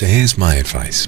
So here's my advice,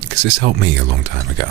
because this helped me a long time ago.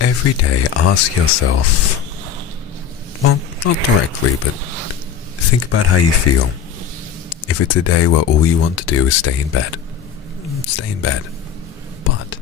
Every day ask yourself, well, not directly, but think about how you feel. If it's a day where all you want to do is stay in bed, stay in bed. But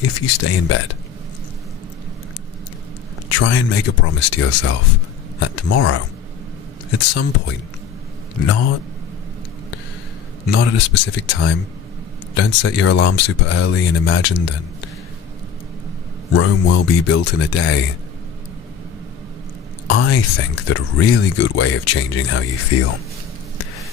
if you stay in bed, try and make a promise to yourself that tomorrow, at some point, not at a specific time, don't set your alarm super early and imagine that Rome will be built in a day. I think that a really good way of changing how you feel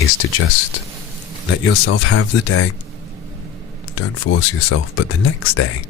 is to just let yourself have the day. Don't force yourself, but the next day,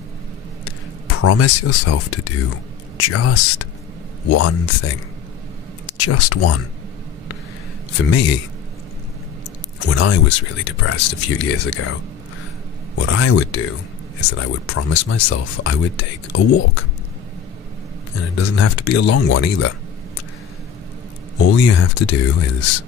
promise yourself to do just one thing. Just one. For me, when I was really depressed a few years ago, what I would do is that I would promise myself I would take a walk. And it doesn't have to be a long one either. All you have to do is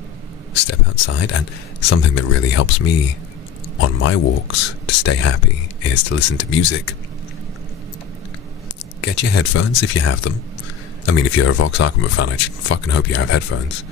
step outside, and something that really helps me on my walks to stay happy is to listen to music. Get your headphones if you have them. I mean, if you're a Vox Akuma fan, I fucking hope you have headphones.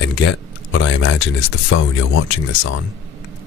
And get what I imagine is the phone you're watching this on.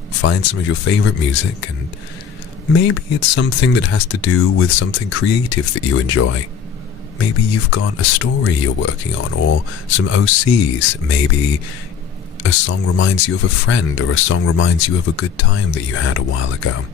Find some of your favorite music, and maybe it's something that has to do with something creative that you enjoy. Maybe you've got a story you're working on, or some OCs. Maybe a song reminds you of a friend, or a song reminds you of a good time that you had a while ago.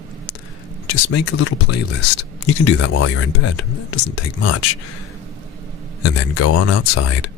Just make a little playlist. You can do that while you're in bed. It doesn't take much. And then go on outside,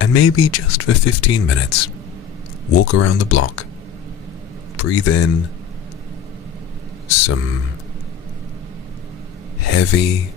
and maybe just for 15 minutes, walk around the block. Breathe in some heavy,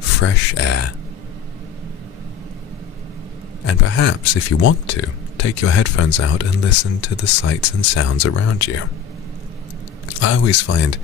fresh air. And perhaps, if you want to, take your headphones out and listen to the sights and sounds around you. I always find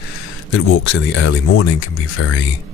that walks in the early morning can be very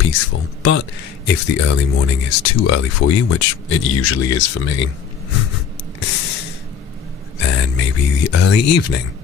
peaceful, but if the early morning is too early for you, which it usually is for me, then maybe the early evening,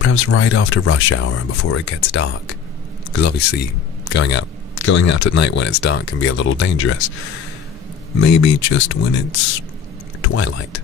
perhaps right after rush hour and before it gets dark, because obviously going out at night when it's dark can be a little dangerous. Maybe just when it's twilight,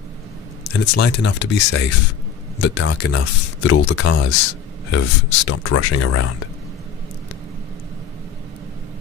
and it's light enough to be safe, but dark enough that all the cars have stopped rushing around.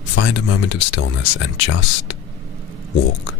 Find a moment of stillness and just walk.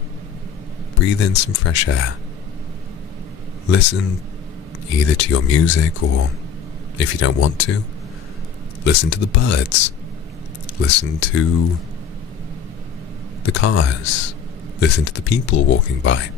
Breathe in some fresh air. Listen either to your music, or, if you don't want to, listen to the birds. Listen to the cars. Listen to the people walking by.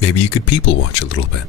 Maybe you could people watch a little bit.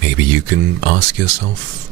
Maybe you can ask yourself,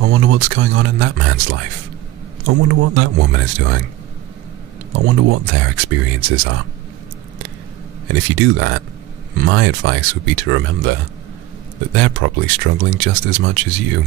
I wonder what's going on in that man's life. I wonder what that woman is doing. I wonder what their experiences are. And if you do that, my advice would be to remember that they're probably struggling just as much as you.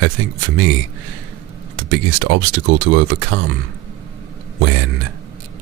I think for me, the biggest obstacle to overcome when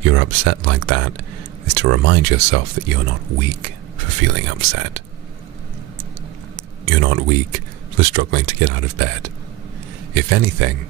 you're upset like that is to remind yourself that you're not weak for feeling upset. You're not weak for struggling to get out of bed. If anything,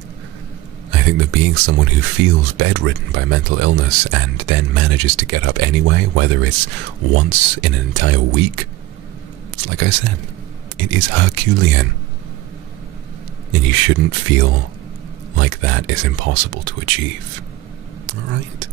I think that being someone who feels bedridden by mental illness and then manages to get up anyway, whether it's once in an entire week, like I said, it is Herculean. And you shouldn't feel like that is impossible to achieve. Alright?